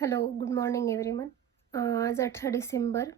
Hello, good morning everyone. आज 18 डिसेंबर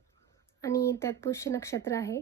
आणि त्यात पुष्य नक्षत्र आहे.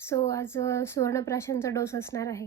सो आज सुवर्णप्राशनचा डोस असणार आहे.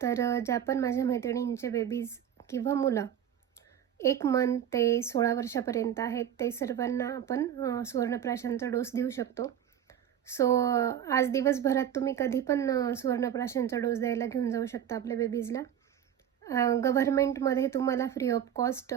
तर ज्या पण माझ्या मैत्रिणींचे बेबीज किंवा मुलं 1 मंथ ते 16 वर्षापर्यंत आहेत, ते सर्वांना आपण सुवर्णप्राशनचा डोस देऊ शकतो. सो आज दिवसभरात तुम्ही कधी पण सुवर्णप्राशनचा डोस द्यायला घेऊन जाऊ शकता आपल्या बेबीजला. गव्हर्नमेंटमध्ये तुम्हाला फ्री ऑफ कॉस्ट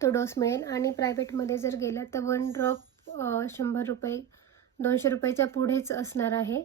तो डोस मिळेल आणि प्रायव्हेटमध्ये जर गेला तर 1 ड्रॉप 100 रुपये 200 रुपयाच्या पुढेच असणार आहे.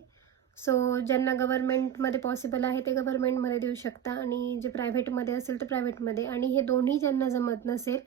सो ज्यांना गव्हर्नमेंटमध्ये पॉसिबल आहे ते गव्हर्नमेंटमध्ये देऊ शकता आणि जे प्रायव्हेटमध्ये असेल तर प्रायव्हेटमध्ये. आणि हे दोन्ही ज्यांना जमत नसेल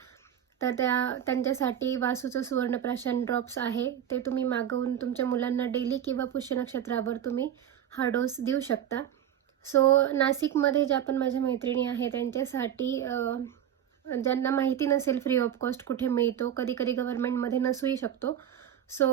तर त्यांच्यासाठी वासूचं सुवर्णप्राशन ड्रॉप्स आहे, ते तुम्ही मागवून तुमच्या मुलांना डेली किंवा पुष्य नक्षत्रावर तुम्ही हा डोस देऊ शकता. सो नाशिकमध्ये ज्या पण माझ्या मैत्रिणी आहे त्यांच्यासाठी ज्यांना माहिती नसेल फ्री ऑफ कॉस्ट कुठे मिळतो, कधी कधी गव्हर्नमेंटमध्ये नसूही शकतो. सो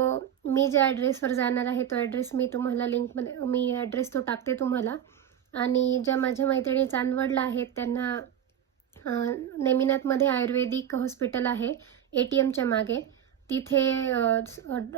मी ज्या ॲड्रेसवर जाणार आहे तो ॲड्रेस मी तुम्हाला लिंकमध्ये ॲड्रेस तो टाकते तुम्हाला. आणि ज्या माझ्या मैत्रिणी चांदवडला आहेत त्यांना नेमिनाथमध्ये आयुर्वेदिक हॉस्पिटल आहे, ATMच्या मागे. तिथे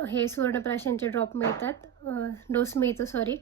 हे सुवर्णप्राशनचे ड्रॉप मिळतात, डोस मिळतो सॉरी.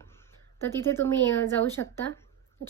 तर तिथे तुम्ही जाऊ शकता.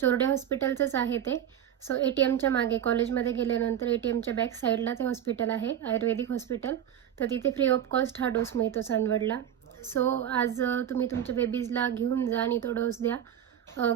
चोरडे हॉस्पिटलचंच आहे ते. सो ATMच्या मागे कॉलेजमध्ये गेल्यानंतर ATMच्या बॅक साईडला ते हॉस्पिटल आहे, आयुर्वेदिक हॉस्पिटल. तर तिथे फ्री ऑफ कॉस्ट हा डोस मिळतो चांदवडला. सो आज तुम्ही तुमच्या बेबीजला घेऊन जा आणि तो डोस द्या.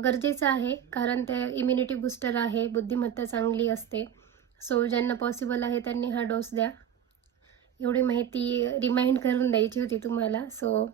गरजेचं आहे, कारण ते इम्युनिटी बूस्टर आहे, बुद्धिमत्ता चांगली असते. सो ज्यांना पॉसिबल आहे त्यांनी हा डोस द्या. एवढी माहिती रिमाइंड करून द्यायची होती तुम्हाला. So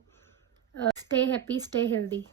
stay happy, stay healthy.